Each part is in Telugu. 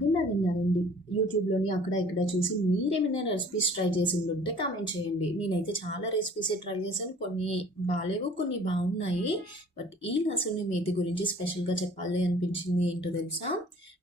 విన్నానండి. యూట్యూబ్‌లోని అక్కడ ఇక్కడ చూసి మీరేమైనా రెసిపీస్ ట్రై చేసిందుంటే కామెంట్ చేయండి. నేనైతే చాలా రెసిపీసే ట్రై చేశాను. కొన్ని బాలేవు, కొన్ని బావున్నాయి. బట్ ఈ లసూని మేతి గురించి స్పెషల్‌గా చెప్పాలి అనిపించింది ఏంటో తెలుసా?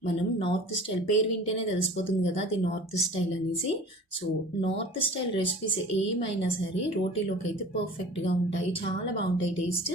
మనం నార్త్ స్టైల్ పేరు వింటేనే తెలిసిపోతుంది గదా! అది నార్త్ స్టైల్ అనేసి. సో, నార్త్ స్టైల్ రెసిపీస్ ఏమైనా సరే రోటీలోకైతే పర్ఫెక్ట్‌గా ఉంటాయి. చాలా బావుంటాయి taste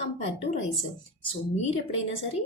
compare to rice. So, మీరెప్పుడైనా సరే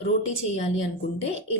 రోటీ చేయాలి అనుకుంటే ఈ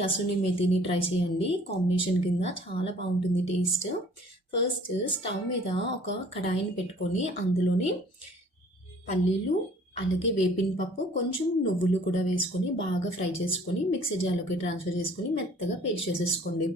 లసుని మెతిని ట్రై చేయండి. కాంబినేషన్ కింద చాలా బాగుంటుంది టేస్ట్. ఫస్ట్ స్టవ్ మీద ఒక కడాయిని పెట్టుకొని అందులోని పల్లీలు, అలాగే వేపిన పప్పు, కొంచెం నువ్వులు కూడా వేసుకొని బాగా ఫ్రై చేసుకొని మిక్సీ జార్లోకి ట్రాన్స్ఫర్ చేసుకొని మెత్తగా పేస్ట్ చేసేసుకోండి.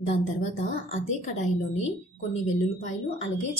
దాని తర్వాత అదే కడాయిలోని కొన్ని వెల్లుల్లిపాయలు, అలాగే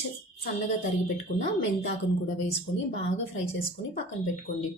సన్నగా తరిగి పెట్టుకున్న మెంతాకును కూడా వేసుకొని బాగా ఫ్రై చేసుకొని పక్కన పెట్టుకోండి.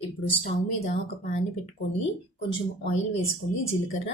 ఇప్పుడు స్టవ్ మీద ఒక ప్యాన్ పెట్టుకొని కొంచెం ఆయిల్ వేసుకొని జీలకర్ర,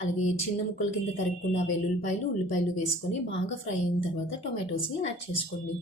అలాగే చిన్న ముక్కల కింద తరుక్కున్న వెల్లుల్లిపాయలు, ఉల్లిపాయలు వేసుకొని బాగా ఫ్రై అయిన తర్వాత టొమాటోస్ని యాడ్ చేసుకోండి.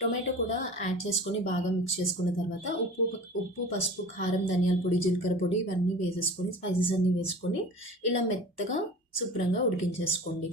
టొమాటో కూడా యాడ్ చేసుకొని బాగా మిక్స్ చేసుకున్న తర్వాత ఉప్పు, పసుపు, కారం, ధనియాల పొడి, జీలకర్ర పొడి ఇవన్నీ వేసేసుకొని స్పైసెస్ అన్నీ వేసుకొని ఇలా మెత్తగా శుభ్రంగా ఉడికించేసుకోండి.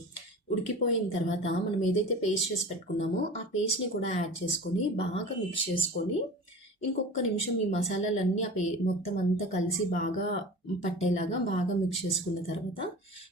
ఉడికిపోయిన తర్వాత మనం ఏదైతే పేస్ట్ చేసి పెట్టుకున్నామో ఆ పేస్ట్ని కూడా యాడ్ చేసుకొని బాగా మిక్స్ చేసుకొని ఇంకొక నిమిషం ఈ మసాలాలన్నీ మొత్తం అంతా కలిసి బాగా పట్టేలాగా బాగా మిక్స్ చేసుకున్న తర్వాత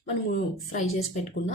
మనము ఫ్రై చేసి పెట్టుకున్న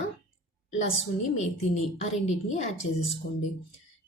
లస్సుని, మేతిని ఆ రెండింటిని యాడ్ చేసేసుకోండి.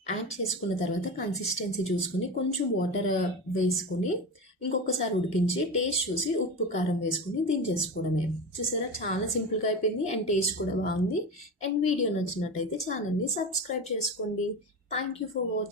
యాడ్ చేసుకున్న తర్వాత కన్సిస్టెన్సీ చూసుకుని కొంచెం వాటర్ వేసుకుని ఇంకొకసారి ఉడికించి టేస్ట్ చూసి ఉప్పు, కారం వేసుకుని దించేసుకోవడమే. చూసారా, చాలా సింపుల్గా అయిపోయింది అండ్ టేస్ట్ కూడా బాగుంది. అండ్ వీడియో నచ్చినట్టయితే ఛానల్ని సబ్స్క్రైబ్ చేసుకోండి. Thank you for watching.